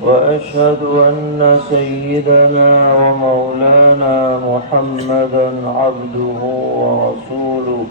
وأشهد أن سيدنا ومولانا محمدا عبده ورسوله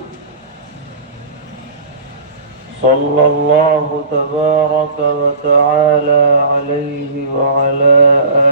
صلى الله تبارك وتعالى عليه وعلى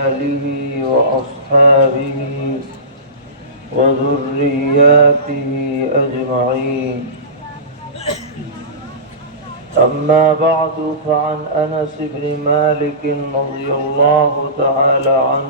آله وأصحابه وذرياته أجمعين. أما بعد فعن أنس بن مالك رضي الله تعالى عنه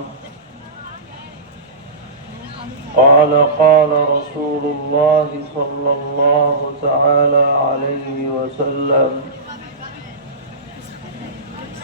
قال قال رسول الله صلى الله تعالى عليه وسلم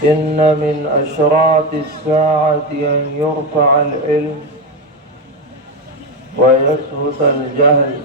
إن من أشراط الساعة أن يرفع العلم ويثبت الجهل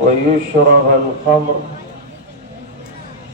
ويشرب الخمر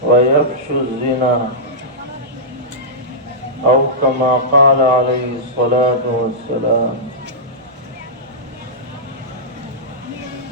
ويفشو الزنا أو كما قال عليه الصلاة والسلام.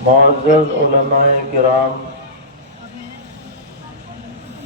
معزز علماء کرام،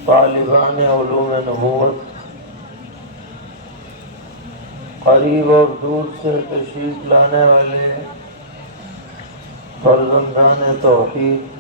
طالبان علوم نبوت، قریب اور دور سے تشریف لانے والے فرزندان توحید،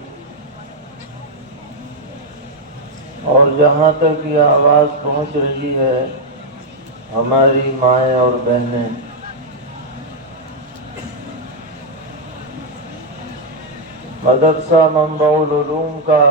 اور جہاں تک یہ آواز پہنچ رہی ہے ہماری مائیں اور بہنیں، مدرسہ منبع العلوم کا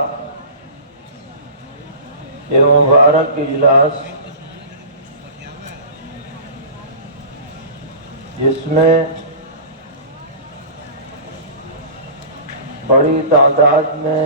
یہ مبارک اجلاس، جس میں بڑی تعداد میں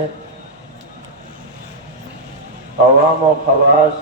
عوام و خواص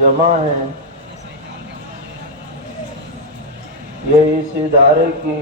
جمع ہیں، یہ اس ادارے کی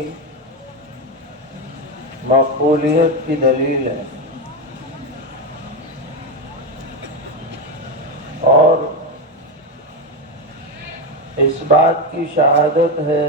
مقبولیت کی دلیل ہے، اور اس بات کی شہادت ہے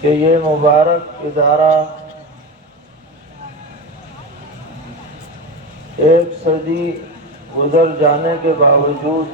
کہ یہ مبارک ادارہ ایک صدی گزر جانے کے باوجود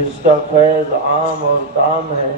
اس کا فیض عام اور تام ہے،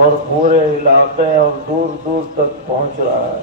اور پورے علاقے اور دور دور تک پہنچ رہا ہے۔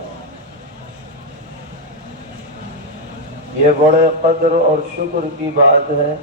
یہ بڑے قدر اور شکر کی بات ہے،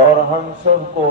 اور ہم سب کو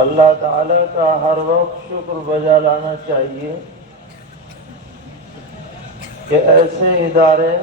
اللہ تعالیٰ کا ہر وقت شکر بجا لانا چاہیے کہ ایسے ادارے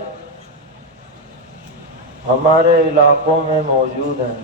ہمارے علاقوں میں موجود ہیں۔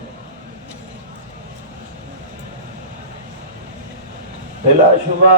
بلا شبہ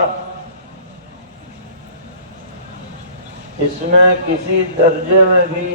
اس میں کسی درجے میں بھی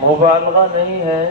مبالغہ نہیں ہے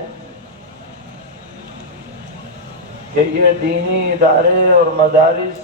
کہ یہ دینی ادارے اور مدارس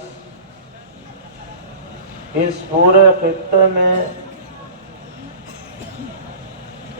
اس پورے خطے میں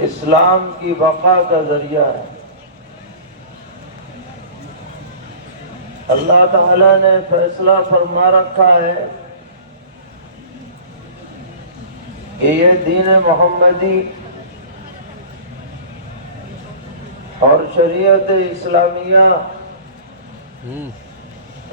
اسلام کی بقا کا ذریعہ ہے۔ اللہ تعالیٰ نے فیصلہ فرما رکھا ہے کہ یہ دین محمدی اور شریعت اسلامیہ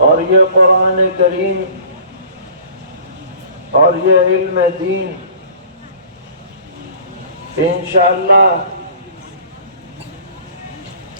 اور یہ قرآن کریم اور یہ علم دین انشاءاللہ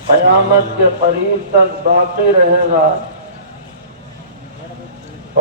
قیامت کے قریب تک باقی رہے گا،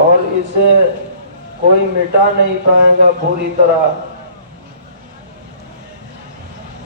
اور اسے کوئی مٹا نہیں پائے گا پوری طرح۔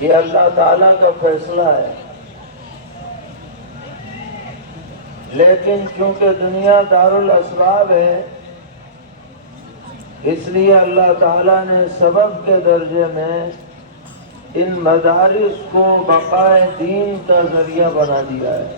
یہ اللہ تعالیٰ کا فیصلہ ہے، لیکن چونکہ دنیا دار الاسباب ہے، اس لیے اللہ تعالیٰ نے سبب کے درجے میں ان مدارس کو بقائے دین کا ذریعہ بنا دیا ہے۔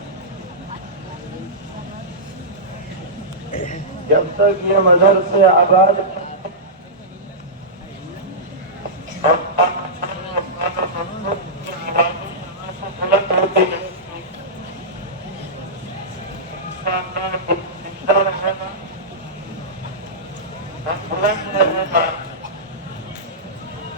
جب تک یہ مدرسے آباد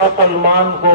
مسلمان کو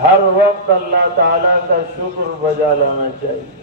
ہر وقت اللہ تعالیٰ کا شکر بجا لانا چاہیے۔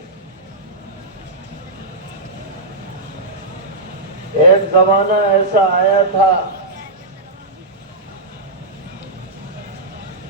ایک زمانہ ایسا آیا تھا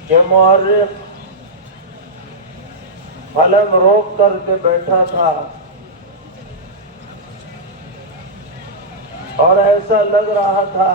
کہ مورخ قلم روک کر کے بیٹھا تھا اور ایسا لگ رہا تھا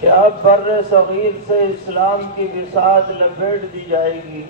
کہ اب بر صغیر سے اسلام کی بساط لپیٹ دی جائے گی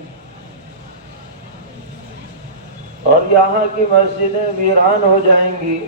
اور یہاں کی مسجدیں ویران ہو جائیں گی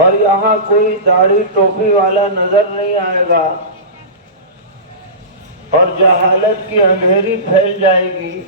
اور یہاں کوئی داڑھی ٹوپی والا نظر نہیں آئے گا اور جہالت کی اندھیری پھیل جائے گی۔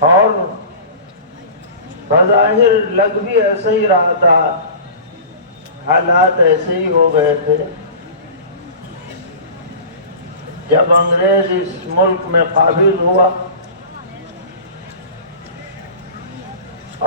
اور بظاہر لگ بھی ایسا ہی رہا تھا، حالات ایسے ہی ہو گئے تھے۔ جب انگریز اس ملک میں قابض ہوا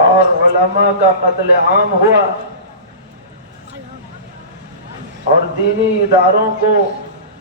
اور علماء کا قتل عام ہوا اور دینی اداروں کو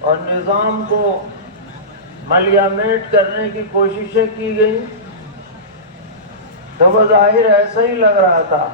اور نظام کو ملیامیٹ کرنے کی کوششیں کی گئیں، تو بظاہر ایسا ہی لگ رہا تھا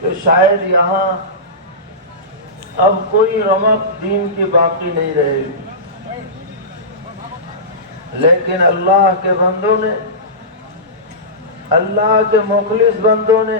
کہ شاید یہاں اب کوئی رمق دین کی باقی نہیں رہے گی۔ لیکن اللہ کے بندوں نے، اللہ کے مخلص بندوں نے،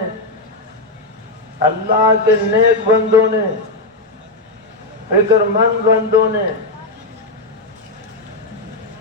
اللہ کے نیک بندوں نے، فکر مند بندوں نے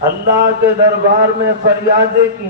اللہ کے دربار میں فریادیں کی،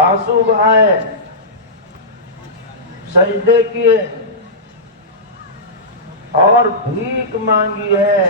آنسو بہائے، سجدے کیے اور بھیک مانگی ہے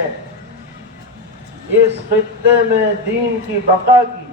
اس خطے میں دین کی بقا کی،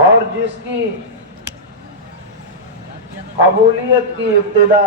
اور جس کی قبولیت کی ابتدا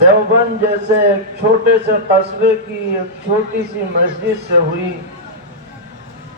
دیوبند جیسے ایک چھوٹے سے قصبے کی ایک چھوٹی سی مسجد سے ہوئی،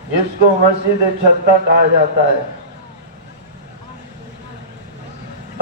جس کو مسجد چھتا کہا جاتا ہے۔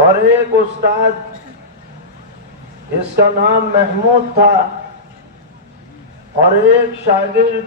اور ایک استاد، اس کا نام محمود تھا، اور ایک شاگرد،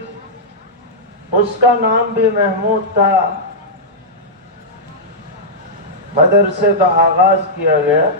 اس کا نام بھی محمود تھا۔ مدرسے کا آغاز کیا گیا،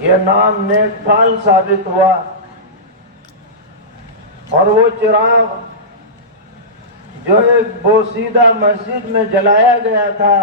یہ نام نیک پھال ثابت ہوا، اور وہ چراغ جو ایک بوسیدہ مسجد میں جلایا گیا تھا،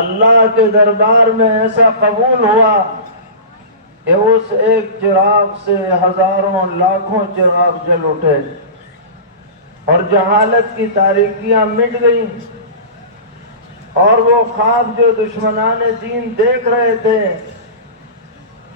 اللہ کے دربار میں ایسا قبول ہوا کہ اس ایک چراغ سے ہزاروں لاکھوں چراغ جل اٹھے اور جہالت کی تاریکیاں مٹ گئیں، اور وہ خواب جو دشمنان دین دیکھ رہے تھے،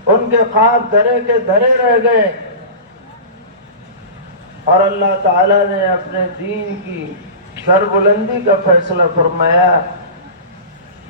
ان کے خواب دھرے کے دھرے رہ گئے، اور اللہ تعالیٰ نے اپنے دین کی سربلندی کا فیصلہ فرمایا،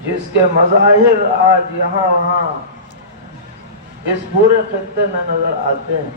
جس کے مظاہر آج یہاں وہاں اس پورے خطے میں نظر آتے ہیں۔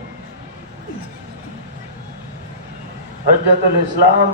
حجت الاسلام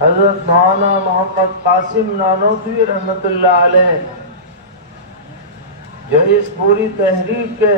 حضرت مولانا محمد قاسم نانوتوی رحمۃ اللہ علیہ، جو اس پوری تحریک کے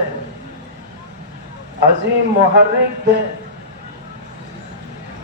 عظیم محرک تھے،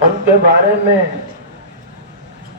ان کے بارے میں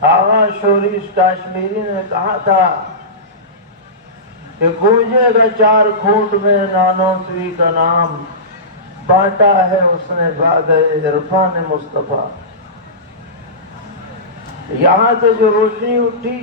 آغا شورش کاشمیری نے کہا تھا کہ گونجے گا چار کھوٹ میں نانوتوی کا نام، بانٹا ہے اس نے بعد عرفان مصطفیٰ۔ یہاں سے جو روشنی اٹھی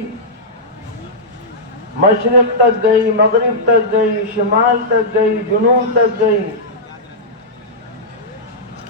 مشرق تک گئی، مغرب تک گئی، شمال تک گئی، جنوب تک گئی،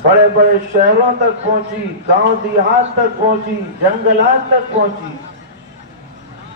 بڑے بڑے شہروں تک پہنچی، گاؤں دیہات تک پہنچی، جنگلات تک پہنچی،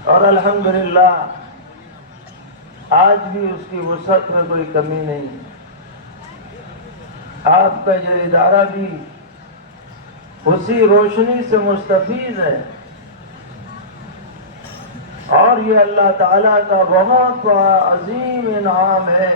اور الحمدللہ آج بھی اس کی وسعت میں کوئی کمی نہیں۔ آپ کا یہ ادارہ بھی اسی روشنی سے مستفید ہے، اور یہ اللہ تعالیٰ کا بہت بڑا عظیم انعام ہے،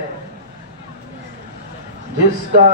جس کا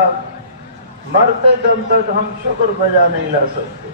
مرتے دم تک ہم شکر بجا نہیں لا سکتے۔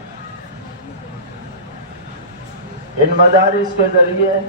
ان مدارس کے ذریعے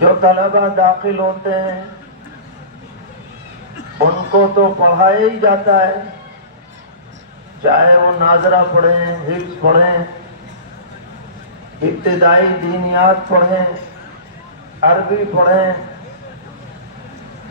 جو طلبہ داخل ہوتے ہیں ان کو تو پڑھایا ہی جاتا ہے، چاہے وہ ناظرہ پڑھیں، حفظ پڑھیں، ابتدائی دینیات پڑھیں، عربی پڑھیں،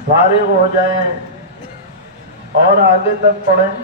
فارغ ہو جائیں اور آگے تک پڑھیں،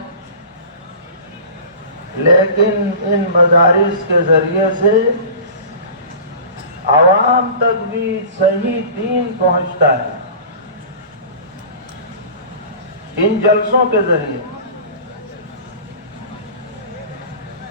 لیکن ان مدارس کے ذریعے سے عوام تک بھی صحیح دین پہنچتا ہے۔ ان جلسوں کے ذریعے،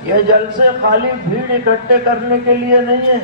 یہ جلسے خالی بھیڑ اکٹھے کرنے کے لیے نہیں ہیں،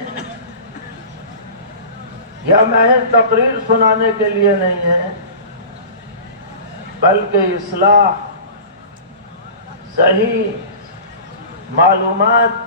یا محض تقریر سنانے کے لیے نہیں ہیں، بلکہ اصلاح، صحیح معلومات،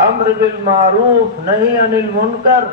امر بالمعروف نہی عن المنکر،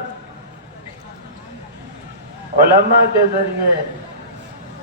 علماء کے ذریعے،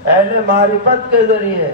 اہل معرفت کے ذریعے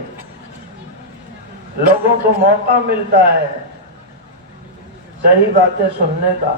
لوگوں کو موقع ملتا ہے صحیح باتیں سننے کا،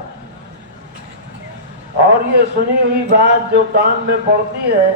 اور یہ سنی ہوئی بات جو کان میں پڑتی ہے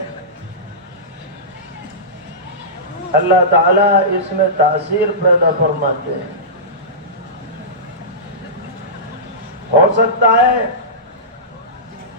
اللہ تعالیٰ اس میں تاثیر پیدا فرماتے ہیں۔ ہو سکتا ہے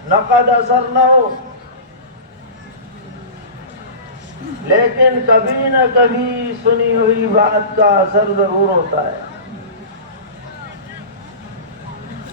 نقد اثر نہ ہو، لیکن کبھی نہ کبھی سنی ہوئی بات کا اثر ضرور ہوتا ہے،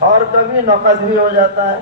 اور کبھی نقد بھی ہو جاتا ہے۔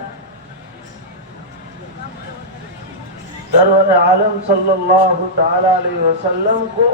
سرور عالم صلی اللہ تعالی علیہ وسلم کو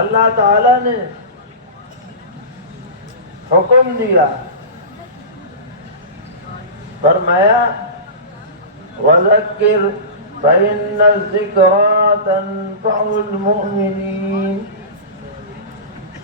اللہ تعالی نے حکم دیا، فرمایا وَذَكِّرْ فَإِنَّ الذِّكْرَىٰ تَنفَعُ الْمُؤْمِنِينَ۔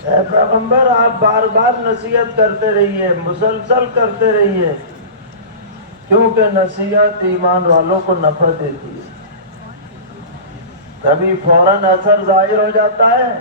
اے پیغمبر، آپ بار بار نصیحت کرتے رہیے، مسلسل کرتے رہیے، کیونکہ نصیحت ایمان والوں کو نفع دیتی ہے۔ کبھی فوراً اثر ظاہر ہو جاتا ہے،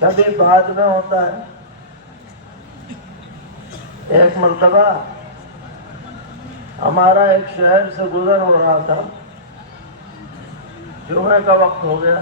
کبھی بعد میں ہوتا ہے۔ ایک مرتبہ ہمارا ایک شہر سے گزر ہو رہا تھا، جمعہ کا وقت ہو گیا،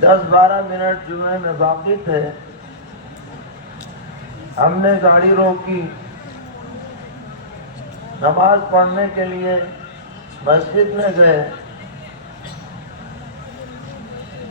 10-12 منٹ جمعے میں باقی تھے، ہم نے گاڑی روکی، نماز پڑھنے کے لیے مسجد میں گئے۔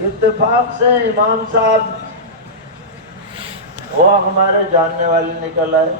اتفاق سے امام صاحب وہ ہمارے جاننے والے نکل آئے،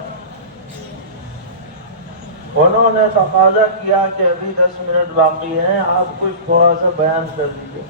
انہوں نے تقاضا کیا کہ ابھی 10 منٹ باقی ہیں، آپ کچھ تھوڑا سا بیان کر دیجیے۔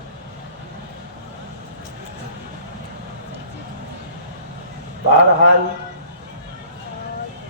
بہرحال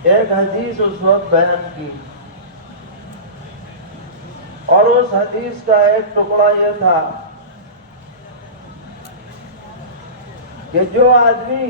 ایک حدیث اس وقت بیان کی، اور اس حدیث کا ایک ٹکڑا یہ تھا کہ جو آدمی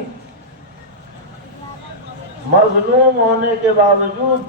مظلوم ہونے کے باوجود،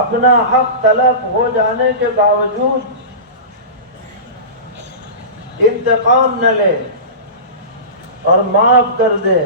اپنا حق طلب ہو جانے کے باوجود انتقام نہ لے اور معاف کر دے،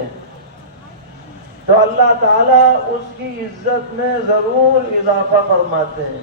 تو اللہ تعالیٰ اس کی عزت میں ضرور اضافہ فرماتے ہیں۔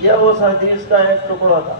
یہ اس حدیث کا ایک ٹکڑا تھا۔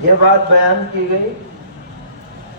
یہ بات بیان کی گئی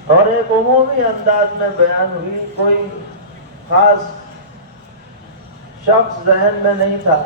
اور ایک عمومی انداز میں بیان ہوئی، کوئی خاص شخص ذہن میں نہیں تھا۔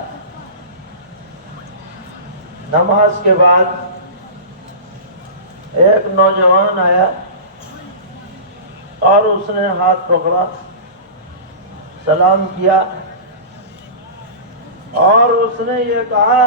نماز کے بعد ایک نوجوان آیا اور اس نے ہاتھ پکڑا، سلام کیا اور اس نے یہ کہا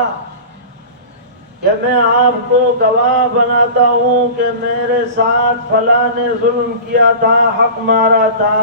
کہ میں آپ کو گواہ بناتا ہوں کہ میرے ساتھ فلاں نے ظلم کیا تھا، حق مارا تھا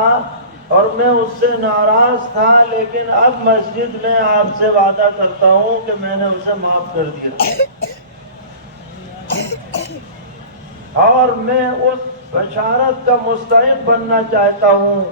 اور میں اس سے ناراض تھا، لیکن اب مسجد میں آپ سے وعدہ کرتا ہوں کہ میں نے اسے معاف کر دیا اور میں اس بشارت کا مستحق بننا چاہتا ہوں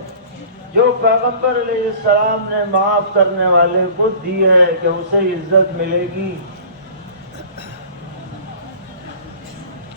جو پیغمبر علیہ السلام نے معاف کرنے والے کو دی ہے کہ اسے عزت ملے گی۔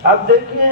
اب دیکھیے،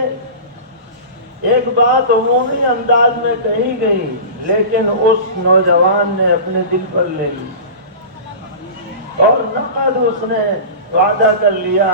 ایک بات عمومی انداز میں کہی گئی لیکن اس نوجوان نے اپنے دل پر لے لی اور نقد اس نے وعدہ کر لیا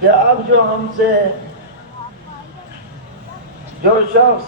کہ اب جو ہم سے جو شخص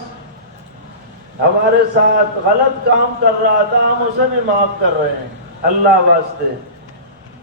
ہمارے ساتھ غلط کام کر رہا تھا ہم اسے بھی معاف کر رہے ہیں، اللہ واسطے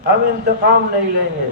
ہم انتقام نہیں لیں گے۔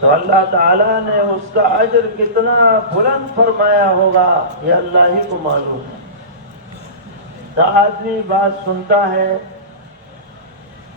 تو اللہ تعالیٰ نے اس کا اجر کتنا بلند فرمایا ہوگا یہ اللہ ہی کو معلوم ہے۔ تو آدمی بات سنتا ہے،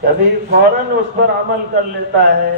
کبھی فوراً اس پر عمل کر لیتا ہے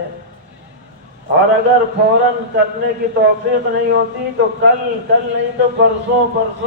اور اگر فوراً کرنے کی توفیق نہیں ہوتی تو کل نہیں تو پرسوں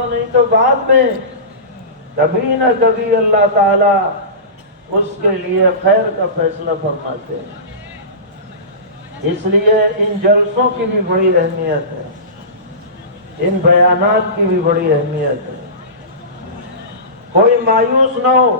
نہیں تو بعد میں کبھی نہ کبھی اللہ تعالیٰ اس کے لیے خیر کا فیصلہ فرماتے ہیں۔ اس لیے ان جلسوں کی بھی بڑی اہمیت ہے، ان بیانات کی بھی بڑی اہمیت ہے۔ کوئی مایوس نہ ہو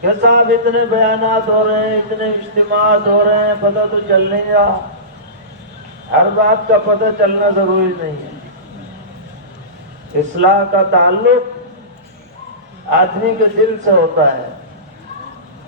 کہ صاحب اتنے بیانات ہو رہے ہیں، اتنے اجتماعات ہو رہے ہیں، پتہ تو چل نہیں رہا۔ ہر بات کا پتہ چلنا ضروری نہیں ہے۔ اصلاح کا تعلق آدمی کے دل سے ہوتا ہے۔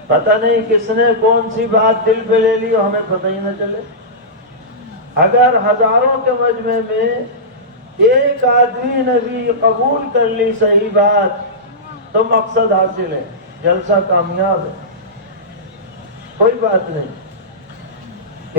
پتہ نہیں کس نے کون سی بات دل پہ لے لی اور ہمیں پتہ ہی نہ چلے۔ اگر ہزاروں کے مجمع میں ایک آدمی نے بھی قبول کر لی صحیح بات تو مقصد حاصل ہے، جلسہ کامیاب ہے، کوئی بات نہیں۔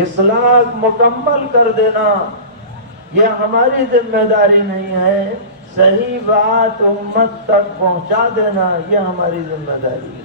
اصلاح مکمل کر دینا یہ ہماری ذمہ داری نہیں ہے، صحیح بات امت تک پہنچا دینا یہ ہماری ذمہ داری ہے۔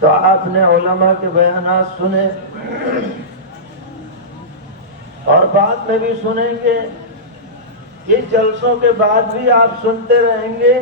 تو آپ نے علماء کے بیانات سنے اور بعد میں بھی سنیں گے، اس جلسوں کے بعد بھی آپ سنتے رہیں گے۔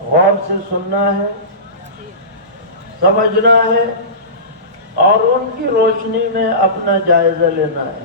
غور سے سننا ہے، سمجھنا ہے اور ان کی روشنی میں اپنا جائزہ لینا ہے۔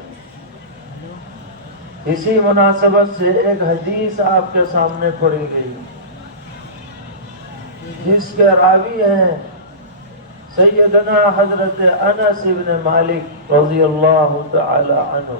اسی مناسبت سے ایک حدیث آپ کے سامنے پڑھی گئی جس کے راوی ہیں سیدنا حضرت انس بن مالک رضی اللہ تعالی عنہ۔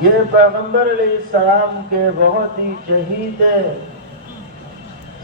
یہ پیغمبر علیہ السلام کے بہت ہی چہیتے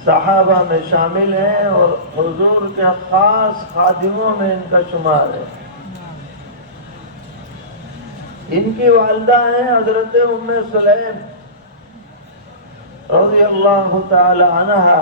صحابہ میں شامل ہیں اور حضور کے خاص خادموں میں ان کا شمار ہے۔ ان کی والدہ ہیں حضرت ام سلیم رضی اللہ تعالی عنہا،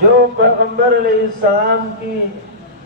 جو پیغمبر علیہ السلام کی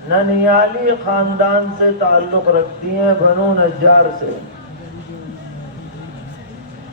ننیالی خاندان سے تعلق رکھتی ہیں، بنو نجار سے،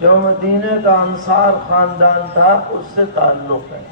جو مدینے کا انصار خاندان تھا اس سے تعلق ہے۔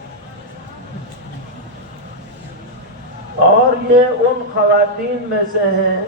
اور یہ ان خواتین میں سے ہیں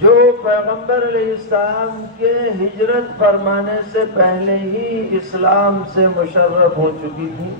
جو پیغمبر علیہ السلام کے ہجرت فرمانے سے پہلے ہی اسلام سے مشرف ہو چکی تھی،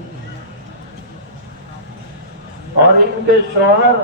اور ان کے شوہر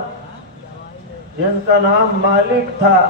جن کا نام مالک تھا،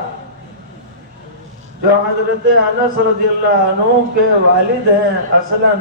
جو حضرت انس رضی اللہ عنہ کے والد ہیں، اصلاً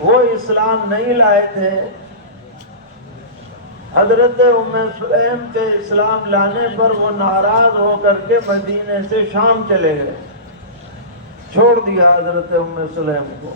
وہ اسلام نہیں لائے تھے۔ حضرت ام سلیم کے اسلام لانے پر وہ ناراض ہو کر کے مدینے سے شام چلے گئے، چھوڑ دیا حضرت ام سلیم کو۔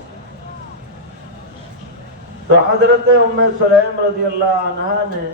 تو حضرت ام سلیم رضی اللہ عنہا نے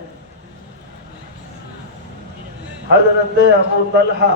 حضرت ابو طلحہ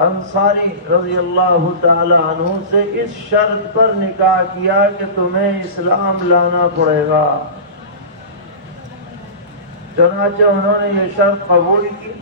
انصاری رضی اللہ تعالی عنہ سے اس شرط پر نکاح کیا کہ تمہیں اسلام لانا پڑے گا۔ چنانچہ انہوں نے یہ شرط قبول کی،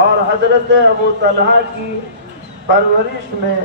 اور حضرت ابو طلحہ کی پرورش میں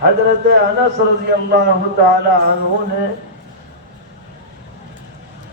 حضرت انس رضی اللہ تعالی عنہ نے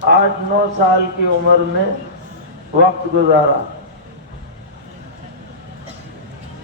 8-9 سال کی عمر میں وقت گزارا۔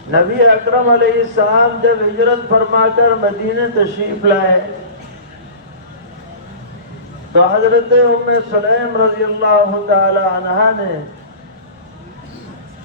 نبی اکرم علیہ السلام جب ہجرت فرما کر مدینہ تشریف لائے تو حضرت ام سلیم رضی اللہ تعالی عنہا نے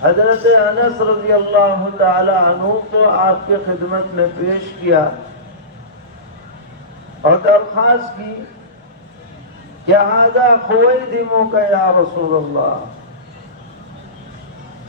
حضرت انس رضی اللہ تعالی عنہ کو آپ کی خدمت میں پیش کیا اور درخواست کی کہ ھذا خویدمک یا رسول اللہ،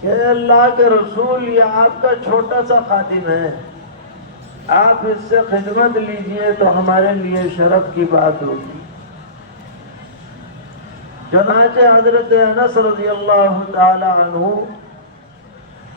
کہ اللہ کے رسول یہ آپ کا چھوٹا سا خادم ہے، آپ اس سے خدمت لیجئے تو ہمارے لیے شرف کی بات ہوگی۔ چنانچہ حضرت انس رضی اللہ تعالی عنہ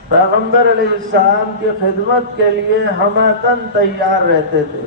پیغمبر علیہ السلام کی خدمت کے لیے ہمتاً تیار رہتے تھے۔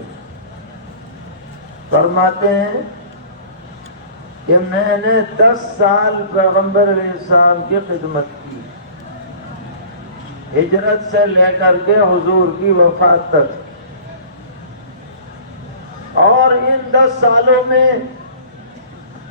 فرماتے ہیں کہ میں نے 10 سال پیغمبر علیہ السلام کی خدمت کی، ہجرت سے لے کر کے حضور کی وفات تک، اور ان 10 سالوں میں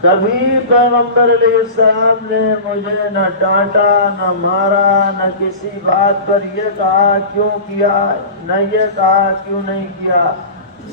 کبھی پیغمبر علیہ السلام نے مجھے نہ ڈانٹا، نہ مارا، نہ کسی بات پر یہ کہا کیوں کیا، نہ یہ کہا کیوں نہیں کیا،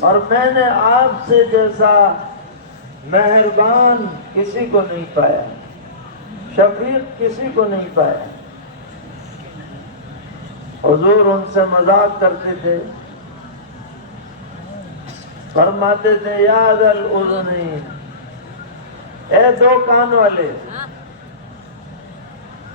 اور میں نے آپ سے جیسا مہربان کسی کو نہیں پایا، شفیق کسی کو نہیں پایا۔ حضور ان سے مذاق کرتے تھے، فرماتے تھے یا ذا الاذنین، اے 2 کان والے۔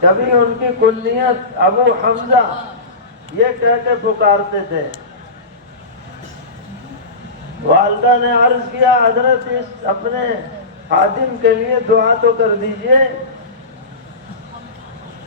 کبھی ان کی کنیت ابو حمزہ یہ کہہ کے پکارتے تھے۔ والدہ نے عرض کیا حضرت اس اپنے خادم کے لیے دعا تو کر دیجئے،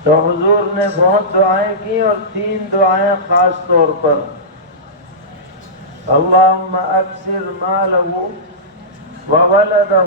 تو حضور نے بہت دعائیں کی، اور 3 دعائیں خاص طور پر، اللہم اکثر مالہ وولدہ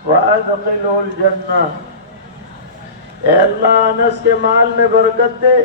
وَأَدْخِلُهُ الْجَنَّةِ، اے اللہ انس کے مال میں برکت دے،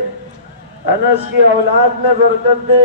انس کی اولاد میں برکت دے،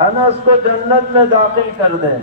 انس کو جنت میں داخل کر دے۔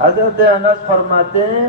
حضرت انس فرماتے ہیں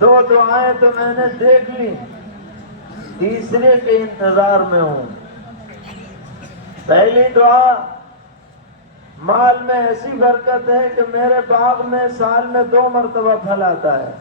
2 دعائیں تو میں نے دیکھ لی، تیسرے کے انتظار میں ہوں۔ پہلی دعا، مال میں ایسی برکت ہے کہ میرے باغ میں سال میں 2 مرتبہ پھل آتا ہے،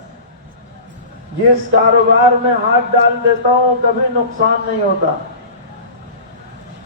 جس کاروبار میں ہاتھ ڈال دیتا ہوں کبھی نقصان نہیں ہوتا،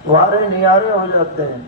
وارے نیارے ہو جاتے ہیں۔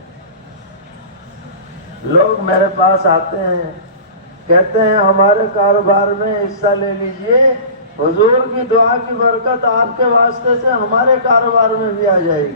لوگ میرے پاس آتے ہیں، کہتے ہیں ہمارے کاروبار میں حصہ لے لیجئے، حضور کی دعا کی برکت آپ کے واسطے سے ہمارے کاروبار میں بھی آ جائے گی۔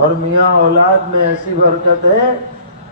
اور میاں اولاد میں ایسی برکت ہے،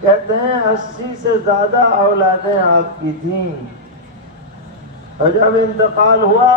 کہتے ہیں 80 سے زیادہ اولادیں آپ کی تھیں، اور جب انتقال ہوا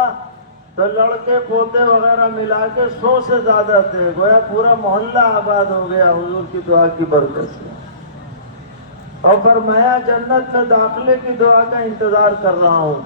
تو لڑکے پوتے وغیرہ ملا کے 100 سے زیادہ تھے، گویا پورا محلہ آباد ہو گیا حضور کی دعا کی برکت سے۔ اور فرمایا جنت میں داخلے کی دعا کا انتظار کر رہا ہوں۔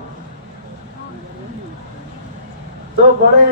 تو بڑے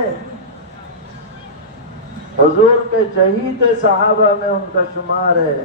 حضور کے چہیتے صحابہ میں ان کا شمار ہے،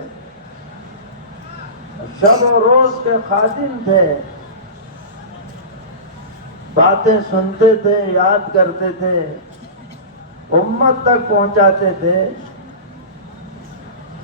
شب و روز کے خادم تھے، باتیں سنتے تھے، یاد کرتے تھے، امت تک پہنچاتے تھے۔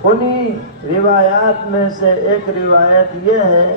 انہی روایات میں سے ایک روایت یہ ہے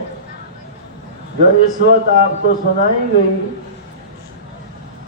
جو اس وقت آپ کو سنائی گئی۔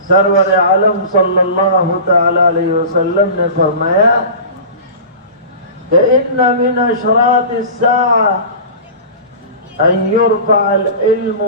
سرور عالم صلی اللہ تعالی علیہ وسلم نے فرمایا کہ ان من اشراط الساعة ان يرفع العلم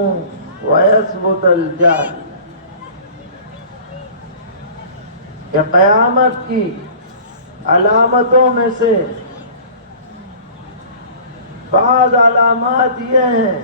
ويثبت الجهل، کہ قیامت کی علامتوں میں سے بعض علامات یہ ہیں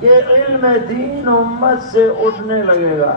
کہ علم دین امت سے اٹھنے لگے گا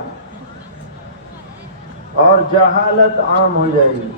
اور جہالت عام ہو جائے گی۔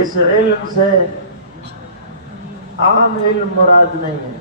اس علم سے عام علم مراد نہیں ہے،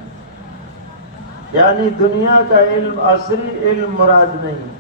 یعنی دنیا کا علم، عصری علم مراد نہیں ہے،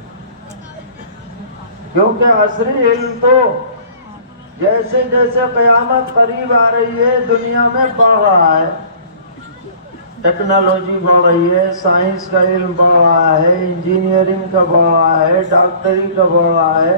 کیونکہ عصری علم تو جیسے جیسے قیامت قریب آ رہی ہے دنیا میں بڑھ رہا ہے، ٹیکنالوجی بڑھ رہی ہے، سائنس کا علم بڑھ رہا ہے، انجینئرنگ کا بڑھ رہا ہے، ڈاکٹری کا بڑھ رہا ہے،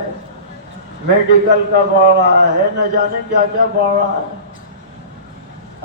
میڈیکل کا بڑھ رہا ہے، نہ جانے کیا کیا بڑھ رہا ہے۔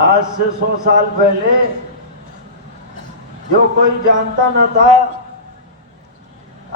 آج سے 100 سال پہلے جو کوئی جانتا نہ تھا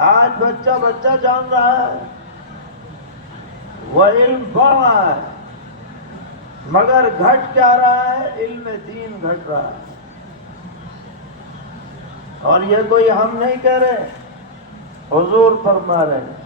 آج بچہ بچہ جان رہا ہے، وہ علم بڑھ رہا ہے، مگر گھٹ کیا رہا ہے؟ علم دین گھٹ رہا ہے۔ اور یہ کوئی ہم نہیں کہہ رہے، حضور فرما رہے ہیں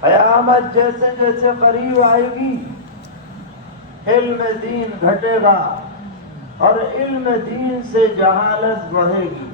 قیامت جیسے جیسے قریب آئے گی علم دین گھٹے گا اور علم دین سے جہالت بڑھے گی۔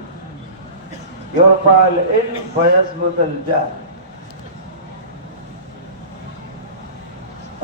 یرفع العلم فیثبت الجہل۔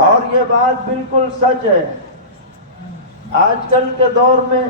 اور یہ بات بالکل سچ ہے۔ آج کل کے دور میں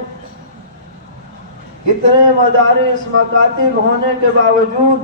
کتنے مدارس مکاتب ہونے کے باوجود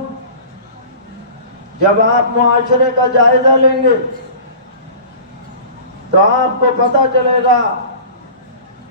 جب آپ معاشرے کا جائزہ لیں گے تو آپ کو پتہ چلے گا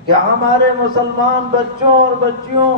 کہ ہمارے مسلمان بچوں اور بچیوں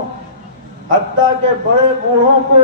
حتیٰ کہ بڑے بوڑھوں کو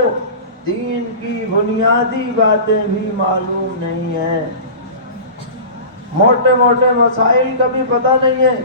دین کی بنیادی باتیں بھی معلوم نہیں ہیں، موٹے موٹے مسائل کا بھی پتہ نہیں ہے،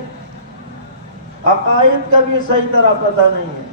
عقائد کا بھی صحیح طرح پتہ نہیں ہے۔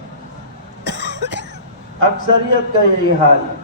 اکثریت کا یہی حال ہے۔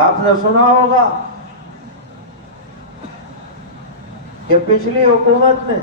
آپ نے سنا ہوگا کہ پچھلی حکومت میں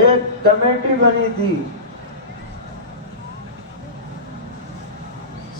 ایک کمیٹی بنی تھی،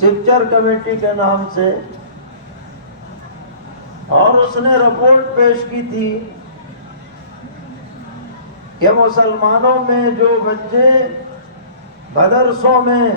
سپچر کمیٹی کے نام سے، اور اس نے رپورٹ پیش کی تھی کہ مسلمانوں میں جو بچے مدرسوں میں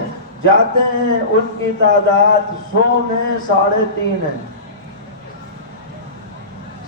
جاتے ہیں ان کی تعداد 100 میں 3.5 ہے۔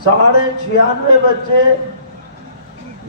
96 بچے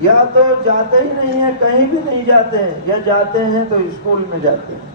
یا تو جاتے ہی نہیں ہیں، کہیں بھی نہیں جاتے ہیں، یا جاتے ہیں تو اسکول میں جاتے ہیں۔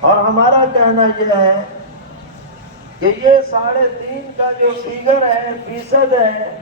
اور ہمارا کہنا یہ ہے کہ یہ 3.5 کا جو فیگر ہے، فیصد ہے،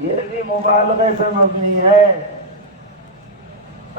یہ بھی مبالغے پہ مبنی ہے۔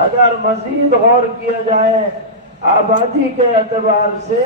اگر مزید غور کیا جائے آبادی کے اعتبار سے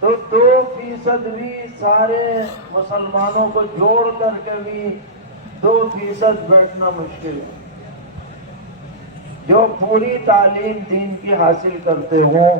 تو 2% بھی سارے مسلمانوں کو جوڑ کر کے بھی 2% بیٹھنا مشکل ہے جو پوری تعلیم دین کی حاصل کرتے ہوں۔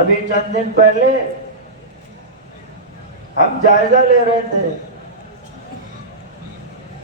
ابھی چند دن پہلے ہم جائزہ لے رہے تھے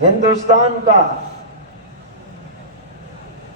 ہندوستان کا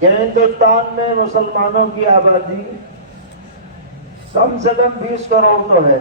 کہ ہندوستان میں مسلمانوں کی آبادی کم سے کم 20 کروڑ تو ہے،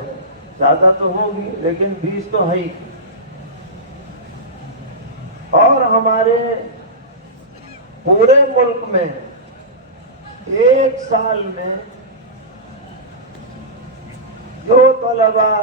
زیادہ تو ہوگی لیکن 20 تو ہے ہی۔ اور ہمارے پورے ملک میں ایک سال میں جو طلباء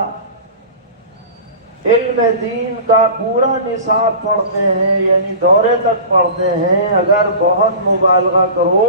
علم دین کا پورا نصاب پڑھتے ہیں، یعنی دورے تک پڑھتے ہیں، اگر بہت مبالغہ کرو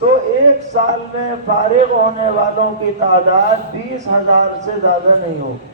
تو ایک سال میں فارغ ہونے والوں کی تعداد 20,000 سے زیادہ نہیں ہوگی۔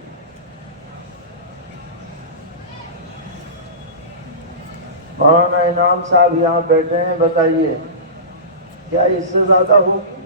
مولانا انعام صاحب یہاں بیٹھے ہیں، بتائیے کیا اس سے زیادہ ہوگی؟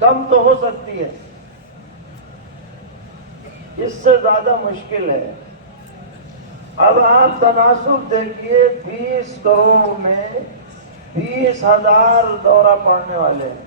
کم تو ہو سکتی ہے، اس سے زیادہ مشکل ہے۔ اب آپ تناسب دیکھیے، 20 کروڑ میں 20,000 دورہ پڑھنے والے ہیں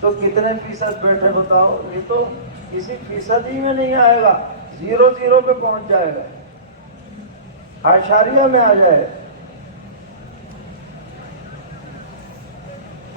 تو کتنے فیصد بیٹھے بتاؤ؟ یہ تو کسی فیصد ہی میں نہیں آئے گا، 0 پہ پہنچ جائے گا، اعشاریہ میں آ جائے گا۔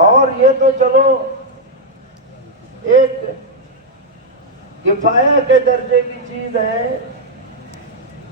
اور یہ تو چلو ایک کفایہ کے درجے کی چیز ہے،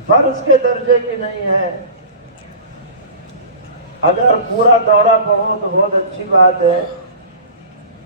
فرض کے درجے کی نہیں ہے۔ اگر پورا دورہ پڑھو تو بہت اچھی بات ہے،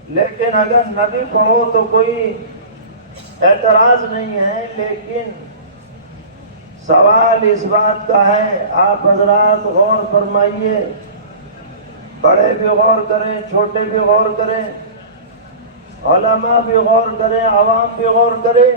لیکن اگر نہ بھی پڑھو تو کوئی اعتراض نہیں ہے، لیکن سوال اس بات کا ہے، آپ حضرات غور فرمائیے، بڑے بھی غور کریں، چھوٹے بھی غور کریں، علماء بھی غور کریں، عوام بھی غور کریں،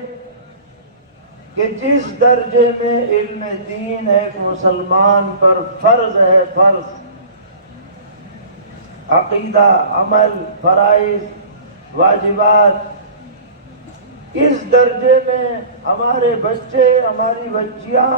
کہ جس درجے میں علم دین ایک مسلمان پر فرض ہے، فرض عقیدہ، عمل، فرائض، واجبات، اس درجے میں ہمارے بچے، ہماری بچیاں،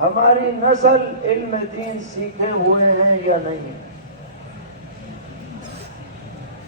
ہماری نسل علم دین سیکھے ہوئے ہیں یا نہیں؟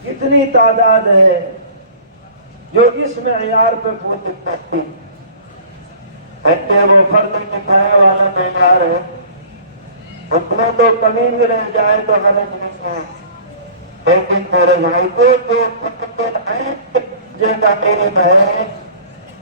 کتنی تعداد ہے جو اس معیار پہ پہنچ سکتی؟ وہ فرض کفایہ والا معیار ہے، اس میں تو کمی بھی رہ جائے تو غلط نہیں ہے، لیکن میرے بھائی کو جو جیسا علم ہے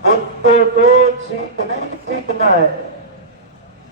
اس کو تو سیکھنا ہے،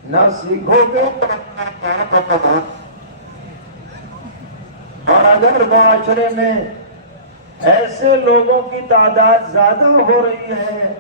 نہ سیکھو گے تو اپنا کیا پتا۔ اور اگر معاشرے میں ایسے لوگوں کی تعداد زیادہ ہو رہی ہے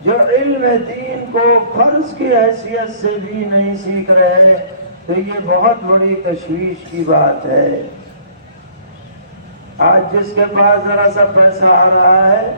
جو علم دین کو فرض کی حیثیت سے بھی نہیں سیکھ رہے، تو یہ بہت بڑی تشویش کی بات ہے۔ آج جس کے پاس ذرا سا پیسہ آ رہا ہے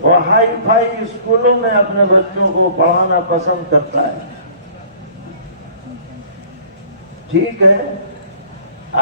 وہ ہائی فائی اسکولوں میں اپنے بچوں کو پڑھانا پسند کرتا ہے۔ ٹھیک ہے،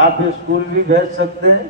آپ اسکول بھی بھیج سکتے ہیں،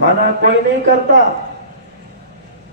منع کوئی نہیں کرتا،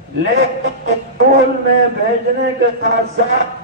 لیکن اسکول میں بھیجنے کے ساتھ ساتھ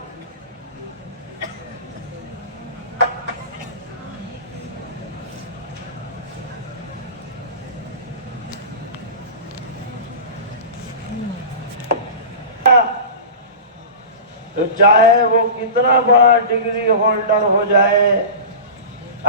تو چاہے وہ کتنا بڑا ڈگری ہولڈر ہو جائے،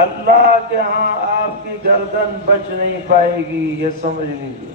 اللہ کے ہاں آپ کی گردن بچ نہیں پائے گی، یہ سمجھ لیجیے۔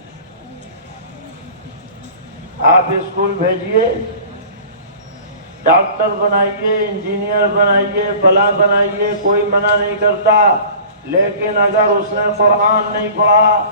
آپ اسکول بھیجیے، ڈاکٹر بنائیے، انجینئر بنائیے، فلاں بنائیے، کوئی منع نہیں کرتا، لیکن اگر اس نے قرآن نہیں پڑھا،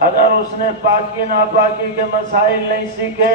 اگر اس نے پاکی ناپاکی کے مسائل نہیں سیکھے،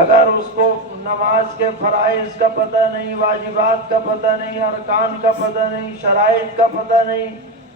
اگر اس کو نماز کے فرائض کا پتہ نہیں، واجبات کا پتہ نہیں، ارکان کا پتہ نہیں، شرائط کا پتہ نہیں،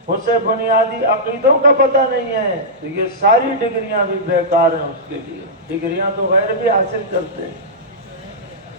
اسے بنیادی عقیدوں کا پتہ نہیں ہے، تو یہ ساری ڈگریاں بھی بیکار ہیں اس کے لیے۔ ڈگریاں تو غیر بھی حاصل کرتے ہیں،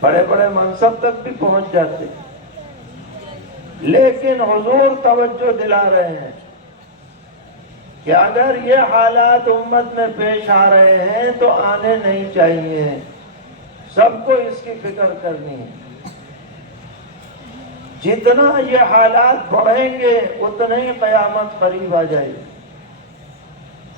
بڑے بڑے منصب تک بھی پہنچ جاتے ہیں، لیکن حضور توجہ دلا رہے ہیں کہ اگر یہ حالات امت میں پیش آ رہے ہیں تو آنے نہیں چاہیے، سب کو اس کی فکر کرنی ہے۔ جتنا یہ حالات بڑھیں گے اتنا ہی قیامت قریب آ جائے گی۔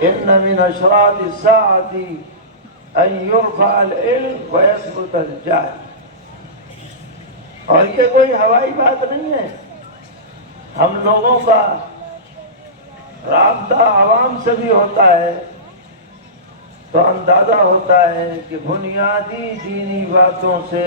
ان من اشراط الساعۃ ان یرفع العلم ویثبت الجہل، اور یہ کوئی ہوائی بات نہیں ہے، ہم لوگوں کا رابطہ عوام سے بھی ہوتا ہے تو اندازہ ہوتا ہے کہ بنیادی دینی باتوں سے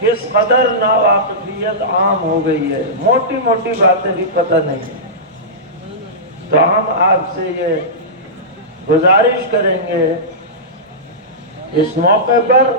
کس قدر ناواقفیت عام ہو گئی ہے، موٹی موٹی باتیں بھی پتہ نہیں۔ تو ہم آپ سے یہ گزارش کریں گے اس موقع پر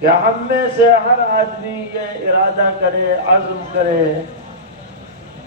کہ ہم میں سے ہر آدمی یہ ارادہ کرے، عزم کرے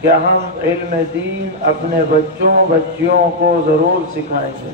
کہ ہم علم دین اپنے بچوں بچیوں کو ضرور سکھائیں گے۔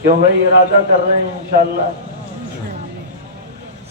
کیوں بھائی ارادہ کر رہے ہیں انشاءاللہ؟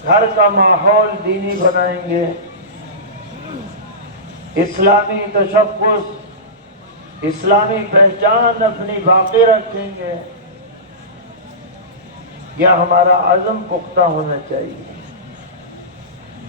گھر کا ماحول دینی بنائیں گے، اسلامی تشخص، اسلامی پہچان اپنی باقی رکھیں گے، یہ ہمارا عزم پختہ ہونا چاہیے۔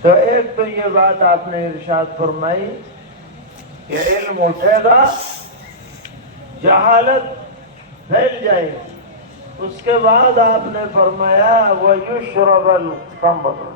تو ایک تو یہ بات آپ نے ارشاد فرمائی کہ علم اٹھے گا، جہالت پھیل جائے گی، اس کے بعد آپ نے فرمایا وَيُشْرَبَ الْخَمْرُ،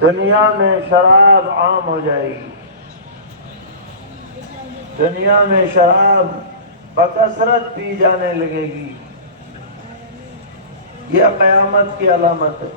دنیا میں شراب عام ہو جائے گی۔ دنیا میں شراب بکثرت پی جانے لگے گی، یہ قیامت کی علامت ہے۔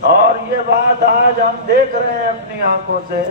اور یہ بات آج ہم دیکھ رہے ہیں اپنی آنکھوں سے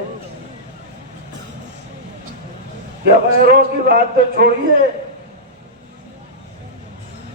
کہ غیروں کی بات تو چھوڑیے،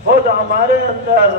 خود ہمارے اندر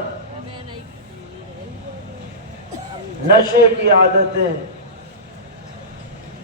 نشے کی عادتیں،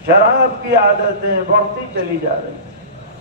شراب کی عادتیں بڑھتی چلی جا رہی ہیں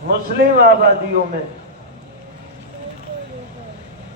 مسلم آبادیوں میں۔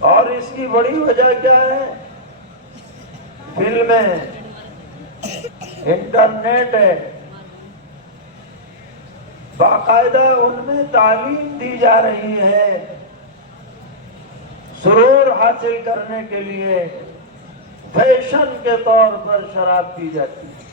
اور اس کی بڑی وجہ کیا ہے؟ فلمیں، انٹرنیٹ ہے، باقاعدہ ان میں تعلیم دی جا رہی ہے، سرور حاصل کرنے کے لیے فیشن کے طور پر شراب پی جاتی ہے۔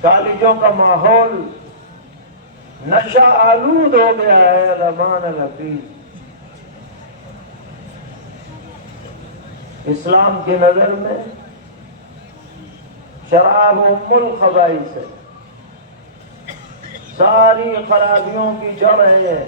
کالجوں کا ماحول نشہ آلود ہو گیا ہے۔ رحمان الحفیظ، اسلام کی نظر میں شراب ام الخبائث ہے، ساری خرابیوں کی جڑ ہے۔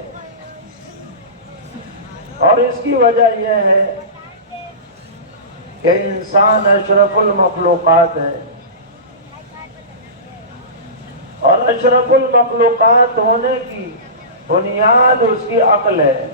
اور اس کی وجہ یہ ہے کہ انسان اشرف المخلوقات ہے، اور اشرف المخلوقات ہونے کی بنیاد اس کی عقل ہے۔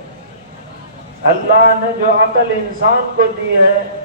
اللہ نے جو عقل انسان کو دی ہے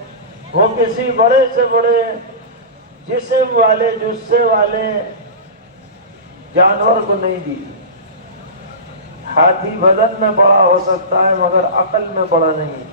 وہ کسی بڑے سے بڑے جسم والے، جثے والے جانور کو نہیں دی۔ ہاتھی بدن میں بڑا ہو سکتا ہے مگر عقل میں بڑا نہیں،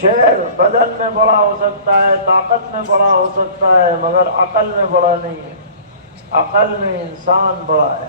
شیر بدن میں بڑا ہو سکتا ہے، طاقت میں بڑا ہو سکتا ہے مگر عقل میں بڑا نہیں ہے۔ عقل میں انسان بڑا ہے۔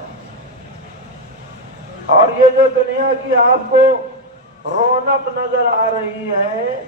اور یہ جو دنیا کی آپ کو رونق نظر آ رہی ہے،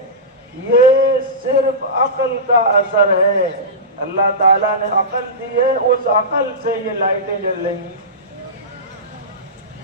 یہ صرف عقل کا اثر ہے۔ اللہ تعالیٰ نے عقل دی ہے، اس عقل سے یہ لائٹیں جل رہی ہیں،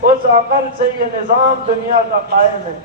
اس عقل سے یہ نظام دنیا کا قائم ہے۔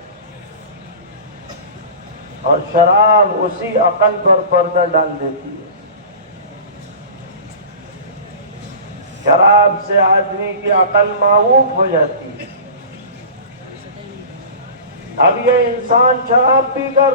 اور شراب اسی عقل پر پردہ ڈال دیتی ہے۔ شراب سے آدمی کی عقل معوف ہو جاتی ہے۔ اب یہ انسان شراب پی کر،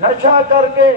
نشہ کر کے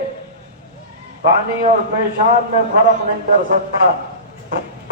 پانی اور پیشاب میں فرق نہیں کر سکتا،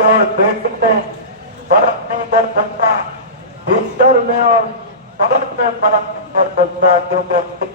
اور پیٹ میں فرق نہیں کر سکتا، بستر میں اور قبر میں فرق نہیں کر سکتا، کیونکہ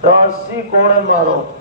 تو 80 کوڑے مارو۔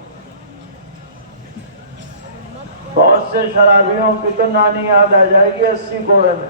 بہت سے شرابیوں کی تو نانی یاد آ جائے گی 80 کوڑے میں،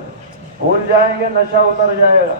بھول جائیں گے، نشہ اتر جائے گا۔